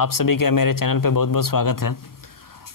आप सभी का मेरे चैनल पे बहुत बहुत स्वागत है।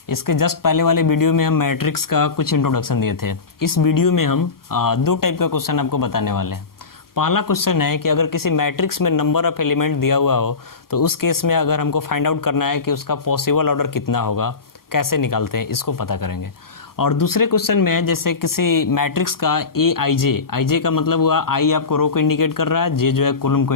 इसके जस्ट पहले वाले वीडियो में हम मैट्रिक्स का कुछ इंट्रोडक्शन दिए थे। इस वीडियो में हम दो टाइप का क्वेश्चन आपको बताने वाले हैं। पहला क्वेश्चन है कि अगर किसी मैट्रिक्स में नंबर ऑफ एलिमेंट दिया हुआ हो तो उस केस में अगर हमको फाइंड आउट करना है कि उसका पॉसिबल ऑर्डर कितना होगा, कैसे निकालते हैं इसको पता करेंगे। और दूसरे क्वेश्चन में जैसे किसी मैट्रिक्स का ए आई जे का मतलब हुआ आई आपको रो को इंडिकेट कर रहा है, जे जो है कॉलम को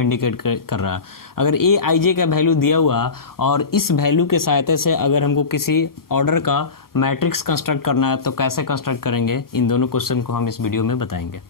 इंडिकेट कर रहा है। अगर ए आई जे का वैल्यू दिया हुआ और इस वैल्यू के सहायता से अगर हमको किसी ऑर्डर का मैट्रिक्स कंस्ट्रक्ट करना है तो कैसे कंस्ट्रक्ट करेंगे, इन दोनों क्वेश्चन को हम इस वीडियो में बताएंगे।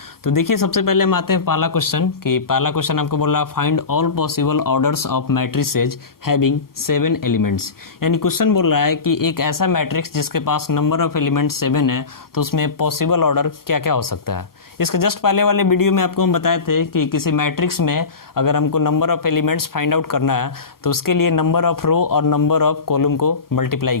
तो देखिए सबसे पहले हम आते हैं पहला क्वेश्चन कि पहला क्वेश्चन आपको बोल रहा है find all possible orders of matrices having 7 elements. यानी क्वेश्चन बोल रहा है कि एक ऐसा मैट्रिक्स जिसके पास नंबर ऑफ एलिमेंट्स 7 है तो उसमें पॉसिबल ऑर्डर क्या क्या हो सकता है। इसके जस्ट पहले वाले वीडियो में आपको हम बताए थे कि किसी मैट्रिक्स में अगर हमको number of elements find out करना है तो उसके लिए नंबर ऑफ रो और नंबर ऑफ कॉलम को मल्टीप्लाई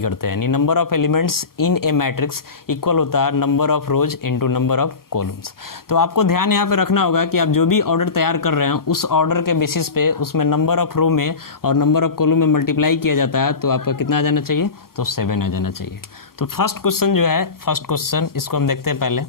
करते हैं। यानी number of elements in A matrix equal होता है number of rose into number of columns. तो आपको ध्यान यहाँ पे रखना होगा कि आप जो भी ऑर्डर तैयार कर रहे हैं उस ऑर्डर के बेसिस पे उसमें नंबर ऑफ रो में और नंबर ऑफ कॉलम में मल्टीप्लाई किया जाता है तो आपका कितना आ जाना चाहिए, तो 7 आ जाना चाहिए। तो फर्स्ट क्वेश्चन जो है, फर्स्ट क्वेश्चन इसको हम देखते हैं पहले।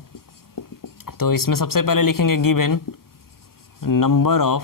तो इसमें सबसे पहले लिखेंगे given number of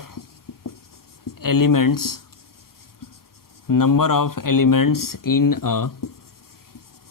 elements in a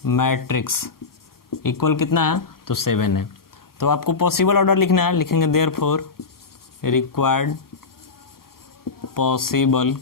matrix equal कितना है, तो 7 है। तो आपको पॉसिबल ऑर्डर लिखना है, लिखेंगे therefore required possible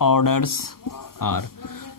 orders are.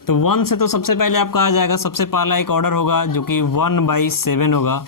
तो 1 से तो सबसे पहले आपका आ जाएगा, सबसे पहला एक ऑर्डर होगा जो कि 1/7 होगा।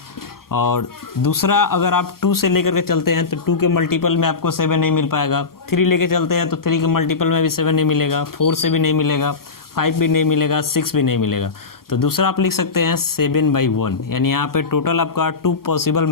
और दूसरा अगर आप 2 से लेकर के चलते हैं तो 2 के मल्टीपल में आपको 7 नहीं मिल पाएगा। 3 लेके चलते हैं तो 3 के मल्टीपल में भी 7 नहीं मिलेगा, 4 से भी नहीं मिलेगा, 5 भी नहीं मिलेगा, 6 भी नहीं मिलेगा। तो दूसरा आप लिख सकते हैं 7/1। यानी यहाँ पे टोटल आपका 2 पॉसिबल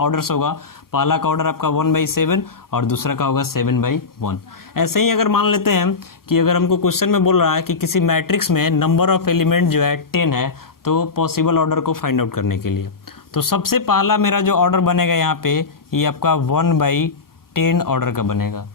ऑर्डर्स होगा। पहला का ऑर्डर आपका 1/7 और दूसरा का होगा 7/1। ऐसे ही अगर मान लेते हैं कि अगर हमको क्वेश्चन में बोल रहा है कि किसी मैट्रिक्स में नंबर ऑफ एलिमेंट जो है 10 है तो पॉसिबल ऑर्डर को फाइंड आउट करने के लिए तो सबसे पहला मेरा जो ऑर्डर बनेगा यहाँ पे ये आपका 1/10 ऑर्डर का बनेगा।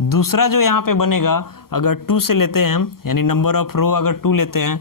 दूसरा जो यहाँ पे बनेगा अगर 2 से लेते हैं हम, यानी नंबर ऑफ रो अगर 2 लेते हैं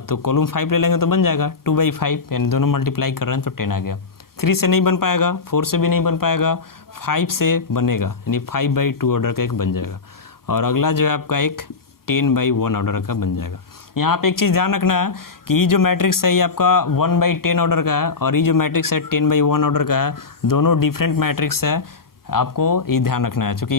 तो कॉलम 5 ले लेंगे तो बन जाएगा 2/5, यानी दोनों मल्टीप्लाई कर रहे हैं तो 10 आ गया। 3 से नहीं बन पाएगा, 4 से भी नहीं बन पाएगा, 5 से बनेगा यानी 5/2 ऑर्डर का एक बन जाएगा। और अगला जो है आपका एक 10/1 ऑर्डर का बन जाएगा। यहाँ पे एक चीज़ ध्यान रखना है कि ये जो मैट्रिक्स है ये आपका 1/10 ऑर्डर का है और ये जो मैट्रिक्स है 10/1 ऑर्डर का है। दोनों डिफरेंट मैट्रिक्स है, आपको ये ध्यान रखना है क्योंकि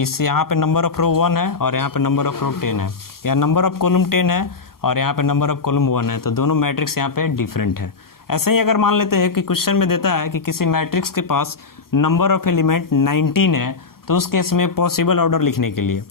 इससे यहाँ पे नंबर ऑफ रो 1 है और यहाँ पे नंबर ऑफ रो 10 है, या नंबर ऑफ कॉलम 10 है और यहाँ पे नंबर ऑफ कॉलम 1 है। तो दोनों मैट्रिक्स यहाँ पे डिफरेंट है। ऐसे ही अगर मान लेते हैं कि क्वेश्चन में देता है कि किसी मैट्रिक्स के पास नंबर ऑफ एलिमेंट 19 है तो उस केस में पॉसिबल ऑर्डर लिखने के लिए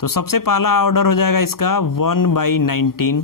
तो सबसे पहला ऑर्डर हो जाएगा इसका 1/19।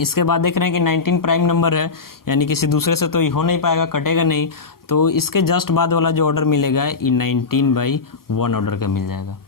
इसके बाद देख रहे हैं कि 19 प्राइम नंबर है, यानी किसी दूसरे से तो ये हो नहीं पाएगा, कटेगा नहीं। तो इसके जस्ट बाद वाला जो ऑर्डर मिलेगा ये 19/1 ऑर्डर का मिल जाएगा।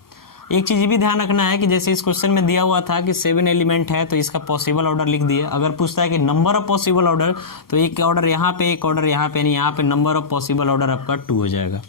एक चीज़ ये भी ध्यान रखना है कि जैसे इस क्वेश्चन में दिया हुआ था कि 7 एलिमेंट है तो इसका पॉसिबल ऑर्डर लिख दिए। अगर पूछता है कि नंबर ऑफ पॉसिबल ऑर्डर तो एक ऑर्डर यहाँ पे, एक ऑर्डर यहाँ पे, यानी यहाँ पे नंबर ऑफ पॉसिबल ऑर्डर आपका 2 हो जाएगा।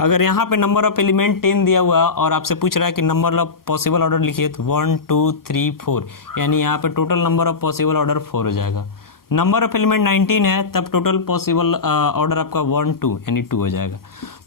अगर यहाँ पे नंबर ऑफ एलिमेंट 10 दिया हुआ और आपसे पूछ रहा है कि नंबर ऑफ पॉसिबल ऑर्डर लिखिए तो 1 2 3 4, यानी यहाँ पे total number of possible order 4 हो जाएगा। नंबर ऑफ एलिमेंट 19 है तब टोटल पॉसिबल ऑर्डर आपका 1 2 यानी 2 हो जाएगा।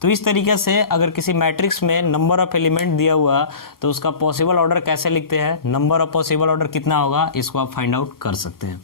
तो इस तरीके से अगर किसी मैट्रिक्स में नंबर ऑफ एलिमेंट दिया हुआ तो उसका पॉसिबल ऑर्डर कैसे लिखते हैं, नंबर ऑफ पॉसिबल ऑर्डर कितना होगा, इसको आप फाइंड आउट कर सकते हैं।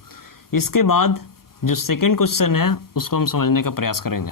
इसके बाद जो सेकेंड क्वेश्चन है उसको हम समझने का प्रयास करेंगे।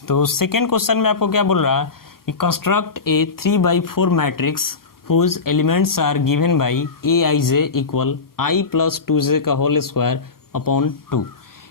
तो सेकेंड क्वेश्चन में आपको क्या बोल रहा है कि construct A 3/4 matrix whose elements are given by aij equal i + 2j का होल स्क्वायर अपॉन 2।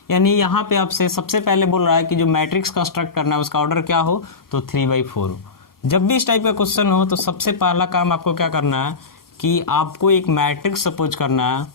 यानी यहाँ पे आपसे सबसे पहले बोल रहा है कि जो मैट्रिक्स कंस्ट्रक्ट करना है उसका ऑर्डर क्या हो, तो 3/4 हो। जब भी इस टाइप का क्वेश्चन हो तो सबसे पहला काम आपको क्या करना है कि आपको एक मैट्रिक्स सपोज करना है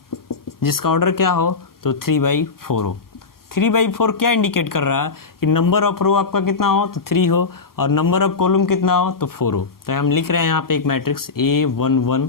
जिसका ऑर्डर क्या हो, तो 3/4 हो। 3/4 क्या इंडिकेट कर रहा है कि नंबर ऑफ रो आपका कितना हो, तो 3 हो, और नंबर ऑफ कॉलम कितना हो, तो 4 हो। तो हम लिख रहे हैं यहाँ पे एक मैट्रिक्स A11,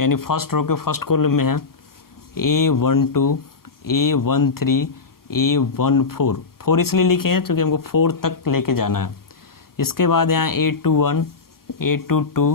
यानी फर्स्ट रो के फर्स्ट कॉलम में है A12, A13, A14। 4 इसलिए लिखे हैं क्योंकि हमको 4 तक लेके जाना है। इसके बाद यहाँ A21, A22,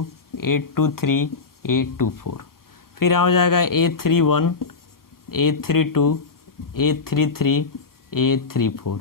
A23, A24। फिर यहाँ हो जाएगा A31, A32, A33, A34।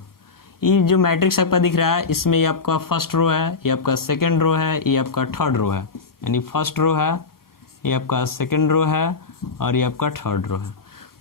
ये जो मैट्रिक्स आपका दिख रहा है इसमें ये आपका फर्स्ट रो है, ये आपका सेकंड रो है, ये आपका थर्ड रो है। यानी फर्स्ट रो है, ये आपका सेकंड रो है और ये आपका थर्ड रो है।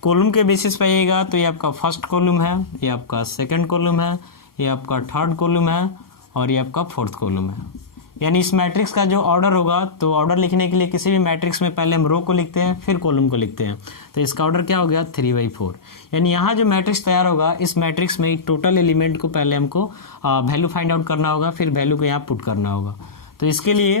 कॉलम के बेसिस पे आइएगा तो ये आपका फर्स्ट कॉलम है, ये आपका सेकंड कॉलम है, ये आपका थर्ड कॉलम है और ये आपका फोर्थ कॉलम है। यानी इस मैट्रिक्स का जो ऑर्डर होगा, तो ऑर्डर लिखने के लिए किसी भी मैट्रिक्स में पहले हम रो को लिखते हैं फिर कॉलम को लिखते हैं। तो इसका ऑर्डर क्या हो गया 3/4। यानी यहाँ जो मैट्रिक्स तैयार होगा इस मैट्रिक्स में टोटल एलिमेंट को पहले हमको वैल्यू फाइंड आउट करना होगा, फिर वैल्यू को यहाँ पुट करना होगा। तो इसके लिए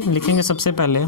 लिखेंगे सबसे पहले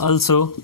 ऑल्सो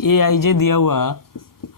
Aij दिया हुआ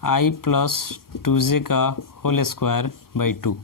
i + 2j का होल स्क्वायर बाई 2।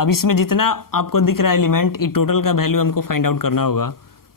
अब इसमें जितना आपको दिख रहा है एलिमेंट, ये टोटल का वैल्यू हमको फाइंड आउट करना होगा।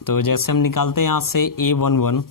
तो जैसे हम निकालते हैं यहाँ से A11,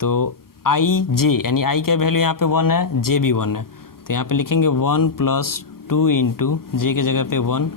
तो ij यानी i का वैल्यू यहाँ पे 1 है, j भी 1 है। तो यहाँ पे लिखेंगे 1 + 2 इंटू j के जगह पे 1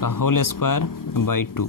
का होल स्क्वायर बाई 2।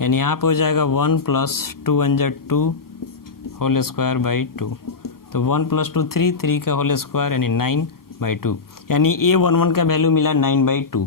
यानी यहाँ पे हो जाएगा 1 + 2 1 = 2 होल स्क्वायर बाई 2। तो 1 + 2 3, 3 का होल स्क्वायर यानी 9/2। यानी A11 का वैल्यू मिला 9/2।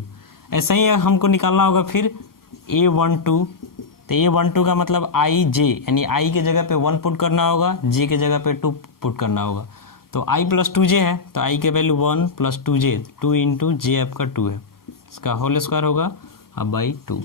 ऐसा ही हमको निकालना होगा फिर A12। तो A12 का मतलब ij यानी i के जगह पे 1 पुट करना होगा, j के जगह पे 2 पुट करना होगा। तो i + 2j है, तो i के वैल्यू 1 + 2j, 2 इंटू j आपका 2 है, इसका होल स्क्वायर होगा अब बाई 2।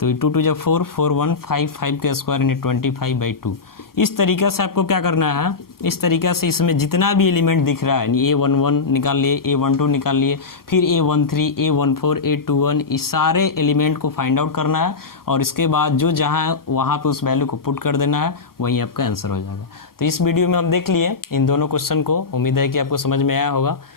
तो 2 2 = 4, 4 1 5, 5 का स्क्वायर यानी 25/2। इस तरीक़े से आपको क्या करना है, इस तरीक़े से इसमें जितना भी एलिमेंट दिख रहा है A11 निकाल लिए, A12 निकाल लिए, फिर A13, A14, A21, इस सारे एलिमेंट को फाइंड आउट करना है और इसके बाद जो जहाँ वहाँ पे उस वैल्यू को पुट कर देना है, वहीं आपका आंसर हो जाएगा। तो इस वीडियो में हम देख लिए इन दोनों क्वेश्चन को। उम्मीद है कि आपको समझ में आया होगा।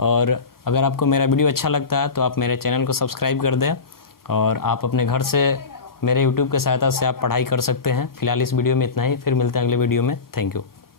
और अगर आपको मेरा वीडियो अच्छा लगता है तो आप मेरे चैनल को सब्सक्राइब कर दें और आप अपने घर से मेरे YouTube की सहायता से आप पढ़ाई कर सकते हैं। फिलहाल इस वीडियो में इतना ही, फिर मिलते हैं अगले वीडियो में। Thank you.